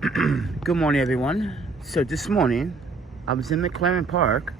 Good morning, everyone. So this morning, I was in McCarren Park.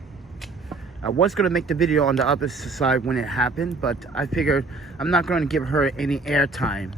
I was going to make the video on the other side when it happened, but I figured I'm not going to give her any airtime.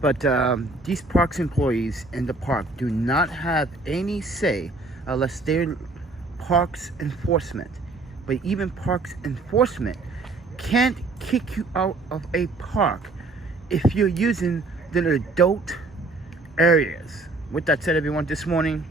But these parks employees in the park do not have any say unless they're parks enforcement. But even parks enforcement can't kick you out of a park if you're using the adult areas. With that said, everyone, this morning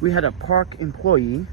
we had a park employee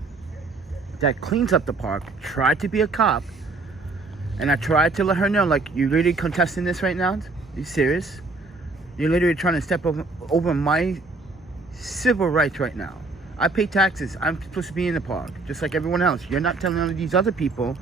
that cleans up the park, tried to be a cop, and I tried to let her know, like, you really contesting this right now? Are you serious? You're literally trying to step over my civil rights right now. I pay taxes. I'm supposed to be in the park, just like everyone else. You're not telling all of these other people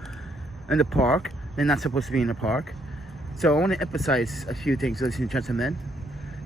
in the park they're not supposed to be in the park. So I want to emphasize a few things, ladies and gentlemen.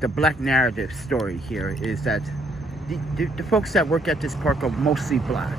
The black narrative story here is that the folks that work at this park are mostly black,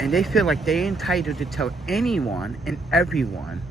and they feel like they're entitled to tell anyone and everyone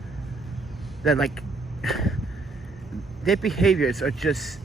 that, like, their behaviors are just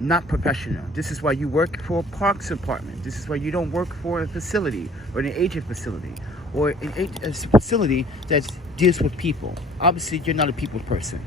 not professional. This is why you work for a parks department. This is why you don't work for a facility or an agent facility or a facility that deals with people. Obviously, you're not a people person.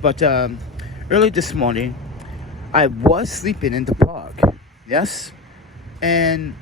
But early this morning, I was sleeping in the park, yes? And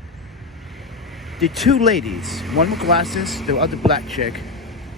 the two ladies, one with glasses, the other black chick,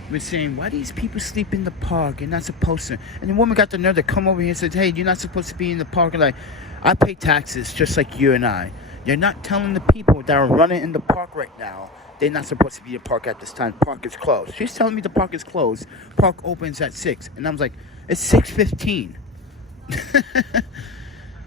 was saying, why do these people sleep in the park? You're not supposed to. And the woman got the nerve to come over here and said, hey, you're not supposed to be in the park. And like, I pay taxes just like you and I. You're not telling the people that are running in the park right now, they're not supposed to be in the park at this time. Park is closed. She's telling me the park is closed. Park opens at 6. And I was like, it's 6:15.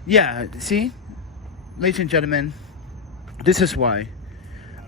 Yeah, see? Ladies and gentlemen, this is why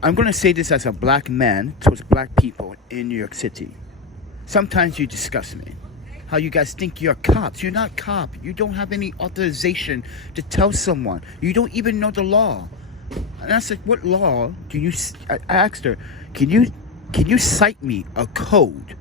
I'm going to say this as a black man towards black people in New York City. Sometimes you disgust me. How you guys think you're cops. You're not cop. You don't have any authorization to tell someone. You don't even know the law. And I said, what law can you... I asked her, can you cite me a code?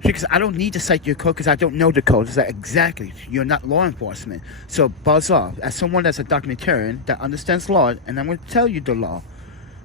Because I don't need to cite your code because I don't know the code. It's like, exactly, you're not law enforcement. So buzz off. As someone that's a documentarian that understands law, and I'm going to tell you the law,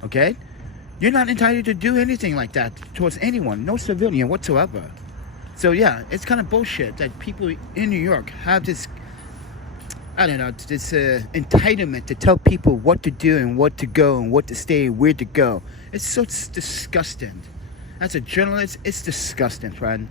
okay? You're not entitled to do anything like that towards anyone, no civilian whatsoever. So yeah, it's kind of bullshit that people in New York have this, I don't know, this entitlement to tell people what to do and what to go and what to stay and where to go. It's so disgusting. As a journalist, it's disgusting, friend.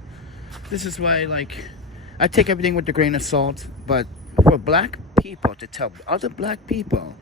This is why, like, I take everything with a grain of salt, but for black people to tell other black people,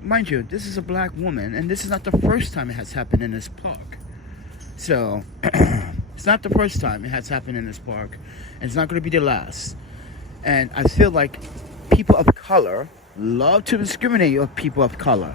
mind you, this is a black woman, and this is not the first time it has happened in this park. So, it's not the first time it has happened in this park, and it's not going to be the last. And I feel like people of color love to discriminate with people of color.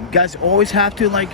You guys always have to, like,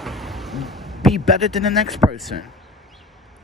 be better than the next person.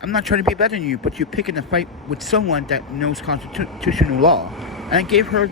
I'm not trying to be better than you, but you're picking a fight with someone that knows constitutional law. And I gave her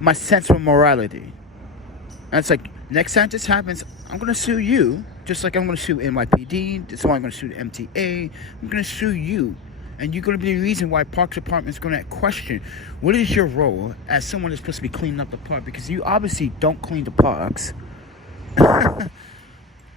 my sense of morality. And it's like, next time this happens, I'm going to sue you, just like I'm going to sue NYPD. That's why I'm going to sue the MTA. I'm going to sue you. And you're going to be the reason why Parks Department is going to question, what is your role as someone that's supposed to be cleaning up the park? Because you obviously don't clean the parks.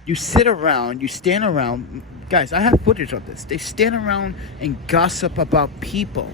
You sit around, you stand around. Guys, I have footage of this. They stand around and gossip about people.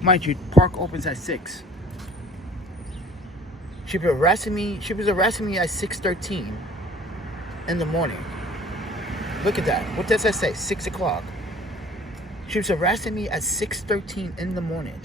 Mind you, park opens at 6. She was harassing me at 6:13 in the morning. Look at that. What does that say? 6 o'clock. She was harassing me at 6:13 in the morning.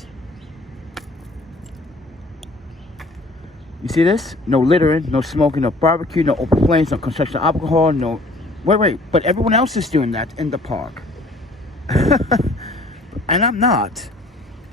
You see this? No littering, no smoking, no barbecue, no open flames, no construction of alcohol, no... Wait. But everyone else is doing that in the park. And I'm not.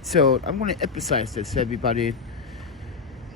So I'm going to emphasize this, everybody.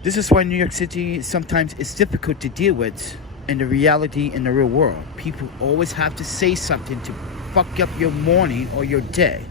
This is why New York City sometimes is difficult to deal with in the reality in the real world. People always have to say something to fuck up your morning or your day.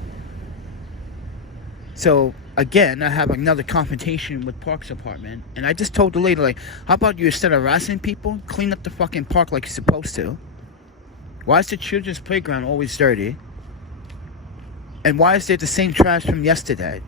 So again, I have another confrontation with Parks Department, and I just told the lady, like, how about you, instead of harassing people, clean up the fucking park like you're supposed to? Why is the children's playground always dirty? And why is there the same trash from yesterday?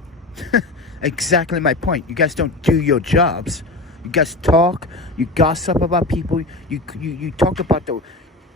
Exactly my point. You guys don't do your jobs. You guys talk, you gossip about people, you talk about the,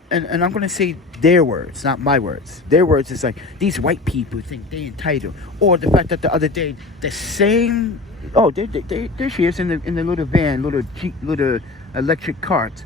and I'm gonna say their words, not my words. Their words is like, these white people think they entitled, or the fact that the other day the same, oh, there she is in the little van, little electric cart.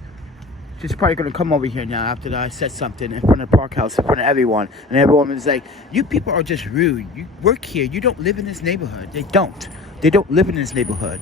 She's probably gonna come over here now after that I said something in front of the park house, in front of everyone, and everyone was like, you people are just rude. You work here, you don't live in this neighborhood. They don't live in this neighborhood.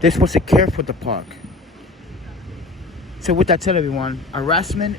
They're supposed to care for the park. So with that said, everyone, harassment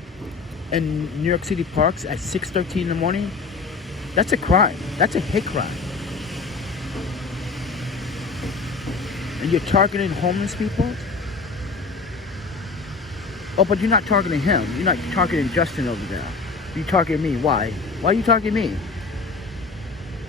in New York City parks at 6:13 in the morning, that's a crime. That's a hate crime. And you're targeting homeless people? Oh, but you're not targeting him. You're not targeting Justin over there. You're targeting me. Why? Why are you targeting me?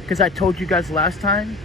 Because I told you guys last time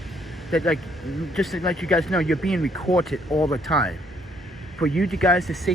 that, like, just to let you guys know, you're being recorded all the time. For you guys to say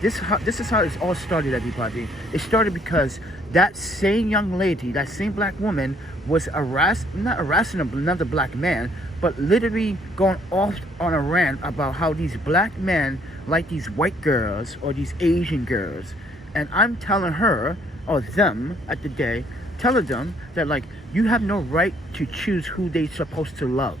this is how it all started, everybody. It started because that same young lady, that same black woman, was not harassing another black man, but literally going off on a rant about how these black men like these white girls or these Asian girls. And I'm telling her, or them at the day, telling them that, like, you have no right to choose who they're supposed to love.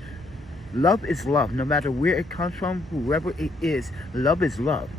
Love is love, no matter where it comes from, whoever it is. Love is love.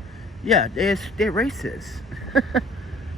Yeah, they're racist.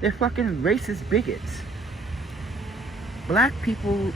They're fucking racist bigots. Black people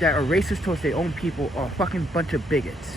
that are racist towards their own people are a fucking bunch of bigots.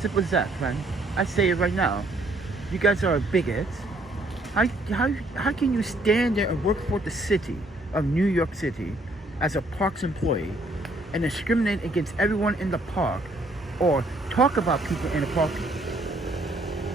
Simple as that, friend. I say it right now. You guys are bigots. How can you stand there and work for the city of New York City as a parks employee and discriminate against everyone in the park, or talk about people in the park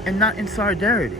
and not in solidarity?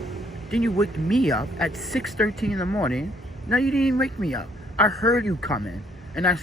Then you wake me up at 6:13 in the morning. No, you didn't even wake me up. I heard you coming, and I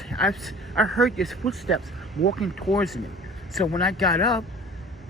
heard your footsteps walking towards me. So when I got up,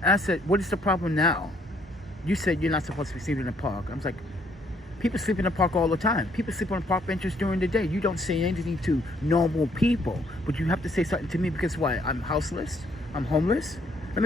I said, what is the problem now? You said you're not supposed to be sleeping in the park. I was like, people sleep in the park all the time. People sleep on park benches during the day. You don't say anything to normal people, but you have to say something to me because why? I'm houseless? I'm homeless? Let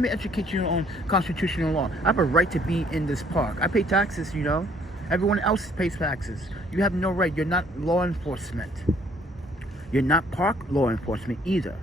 me educate you on constitutional law. I have a right to be in this park. I pay taxes, you know. Everyone else pays taxes. You have no right. You're not law enforcement. You're not park law enforcement either.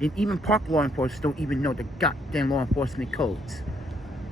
And even park law enforcement don't even know the goddamn law enforcement codes.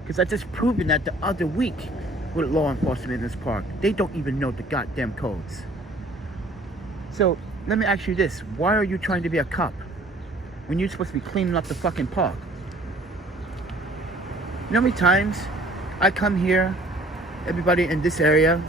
Because I just proven that the other week with law enforcement in this park. They don't even know the goddamn codes. So let me ask you this. Why are you trying to be a cop when you're supposed to be cleaning up the fucking park? You know how many times I come here, everybody in this area,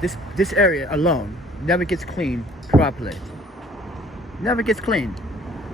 this area alone never gets cleaned properly. Never gets cleaned.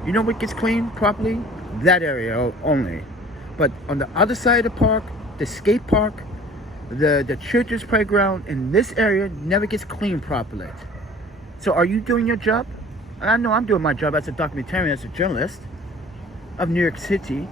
You know what gets cleaned properly? That area only. But on the other side of the park, the skate park, the children's playground in this area never gets cleaned properly. So are you doing your job? And I know I'm doing my job as a documentarian, as a journalist of New York City.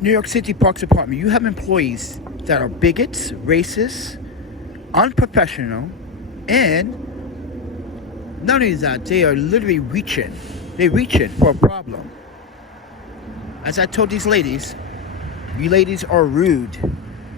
New York City Parks Department, you have employees that are bigots, racist, unprofessional, and not only that, they are literally reaching. They're reaching for a problem. As I told these ladies, you ladies are rude.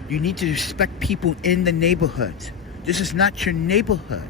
You need to respect people in the neighborhood. This is not your neighborhood.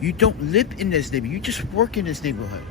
You don't live in this neighborhood. You just work in this neighborhood.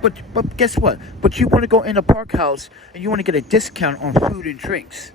But guess what? But you want to go in a park house and you want to get a discount on food and drinks.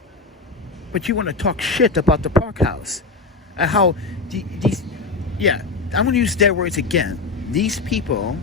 But you want to talk shit about the park house. And how these, yeah, I'm going to use their words again. These people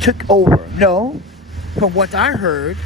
took over. No, from what I heard,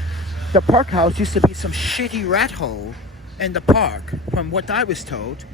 the park house used to be some shitty rat hole in the park, from what I was told.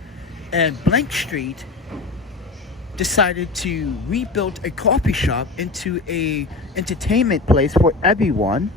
And Blank Street decided to rebuild a coffee shop into a entertainment place for everyone,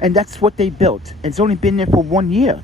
and that's what they built. It's only been there for 1 year.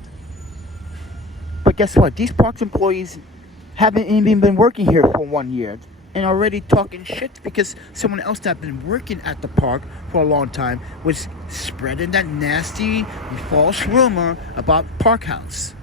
But guess what? These parks employees haven't even been working here for 1 year and already talking shit because someone else that had been working at the park for a long time was spreading that nasty false rumor about park house.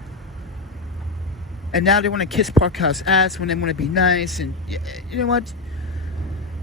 And now they want to kiss park house ass when they want to be nice. And you know what?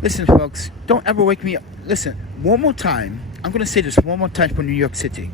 Listen, folks, don't ever wake me up. Listen, one more time. I'm going to say this one more time for New York City.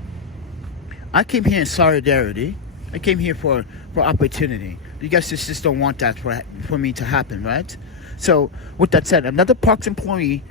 I came here in solidarity. I came here for opportunity. You guys just don't want that for me to happen, right? So, with that said, another parks employee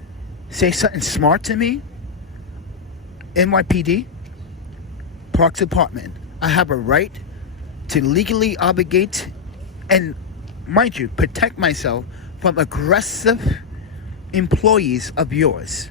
say something smart to me, NYPD, Parks Department, I have a right to legally obligate and, mind you, protect myself from aggressive employees of yours.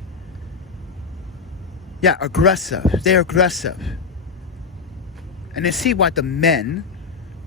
Yeah, aggressive. They're aggressive. And I see why the men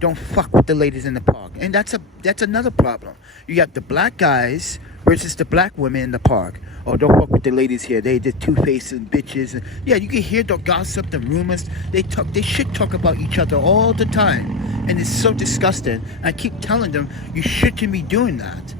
don't fuck with the ladies in the park. And that's another problem. You got the black guys versus the black women in the park. Oh, don't fuck with the ladies here. They just two-faced and bitches. And yeah, you can hear the gossip, the rumors. They shit talk about each other all the time. And it's so disgusting. I keep telling them, you shouldn't be doing that.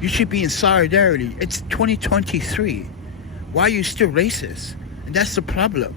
You should be in solidarity. It's 2023. Why are you still racist? And that's the problem.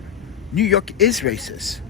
New York is racist.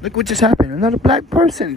Look what just happened. Another black person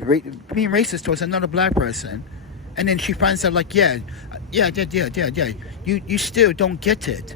being racist towards another black person. And then she finds out like, yeah. You still don't get it.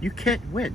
You can't win.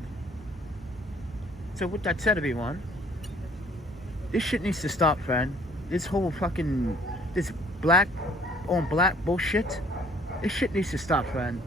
So with that said, everyone, this shit needs to stop, friend. This whole fucking, this black on black bullshit, this shit needs to stop, friend.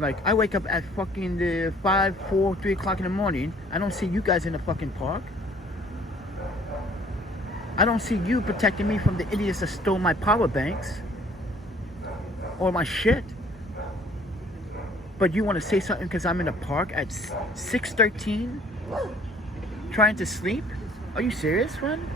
Like, I wake up at fucking 5, 4, 3 o'clock in the morning. I don't see you guys in the fucking park. I don't see you protecting me from the idiots that stole my power banks. Or my shit. But you want to say something because I'm in the park at 6:13? Trying to sleep? Are you serious, friend?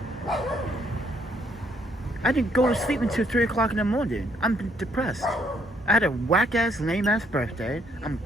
I didn't go to sleep until 3 o'clock in the morning. I'm depressed. I had a whack-ass, lame-ass birthday. I'm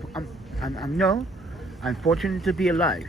fortunate to be alive.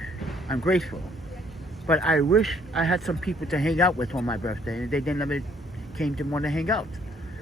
I'm grateful. But I wish I had some people to hang out with on my birthday, and they never came to want to hang out.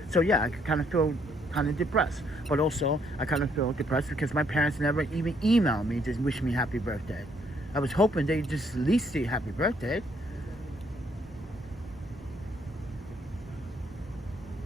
So yeah, I kind of feel kind of depressed. But also, I kind of feel depressed because my parents never even emailed me to wish me happy birthday. I was hoping they'd just at least say happy birthday.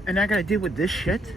And I gotta deal with this shit?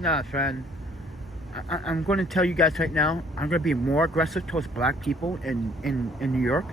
Nah, friend. I'm going to tell you guys right now, I'm going to be more aggressive towards black people in New York.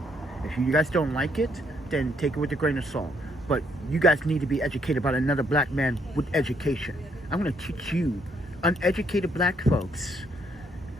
If you guys don't like it, then take it with a grain of salt. But you guys need to be educated by another black man with education. I'm going to teach you, uneducated black folks,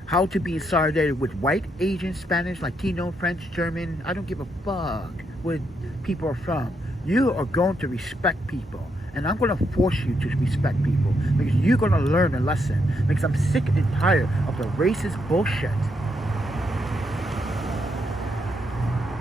how to be in solidarity with white, Asian, Spanish, Latino, French, German. I don't give a fuck where people are from. You are going to respect people. And I'm going to force you to respect people. Because you're going to learn a lesson. Because I'm sick and tired of the racist bullshit.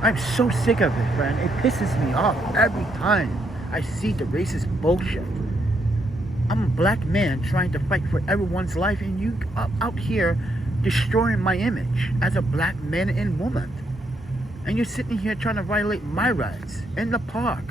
I'm so sick of it, friend. It pisses me off every time I see the racist bullshit. I'm a black man trying to fight for everyone's life. And you out here destroying my image as a black man and woman. And you're sitting here trying to violate my rights in the park.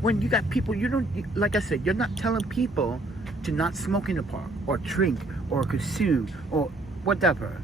When you got people, you don't, like I said, you're not telling people to not smoke in the park or drink or consume or whatever.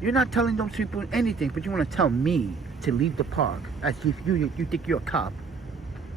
You're not telling those people anything, but you want to tell me to leave the park as if you think you're a cop.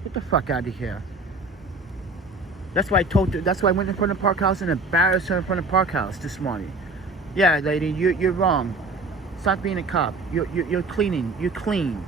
Get the fuck out of here. That's why that's why I went in front of the park house and embarrassed her in front of the park house this morning. Yeah, lady, you're wrong. Stop being a cop. You're cleaning. You're clean.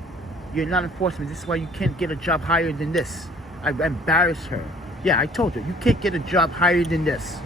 You're not enforcement. This is why you can't get a job higher than this. I embarrassed her. Yeah, I told her, you can't get a job higher than this.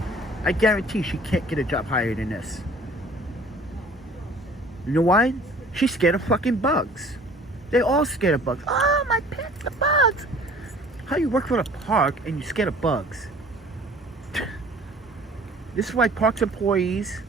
I guarantee she can't get a job higher than this. You know why? She's scared of fucking bugs. They all scared of bugs. Oh, my pets, the bugs. How you work for a park and you're scared of bugs? This is why parks employees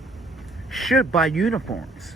should buy uniforms.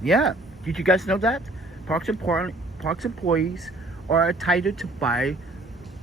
Yeah. Did you guys know that? Parks employees are entitled to buy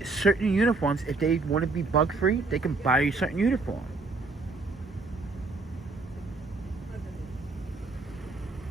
certain uniforms. If they want to be bug free, they can buy a certain uniform.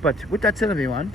But with that said, everyone,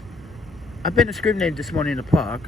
I've been discriminated this morning in the park,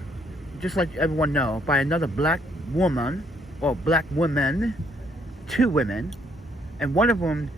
just like everyone know, by another black woman or black women, 2 women, and one of them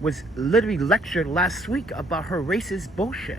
was literally lectured last week about her racist bullshit.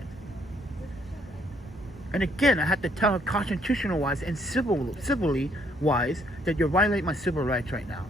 And again, I had to tell her constitutional-wise and civilly wise that you're violating my civil rights right now.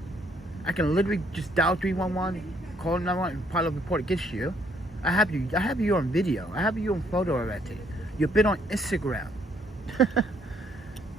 I can literally just dial 311, call 911, and file a report against you. I have you on video. I have you on photo already. You've been on Instagram.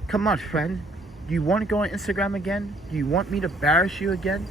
Come on, friend. Do you want to go on Instagram again? Do you want me to embarrass you again?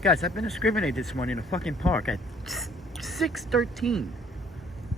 Guys, I've been discriminated this morning in a fucking park at 6:13.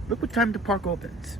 Look what time the park opens.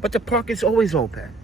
But the park is always open.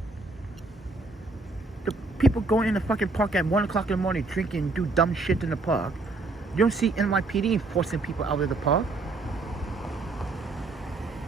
The people going in the fucking park at 1 o'clock in the morning drinking, do dumb shit in the park. You don't see NYPD forcing people out of the park.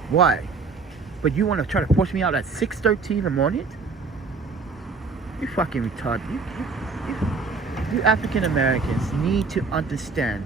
Why? But you want to try to force me out at 6:13 in the morning? You fucking retarded. You African Americans need to understand.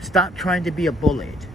Stop trying to be a bullied.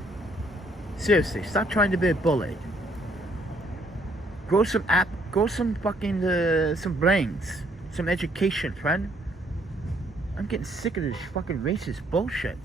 Seriously, stop trying to be a bullied. Grow some fucking some brains, some education, friend. I'm getting sick of this fucking racist bullshit.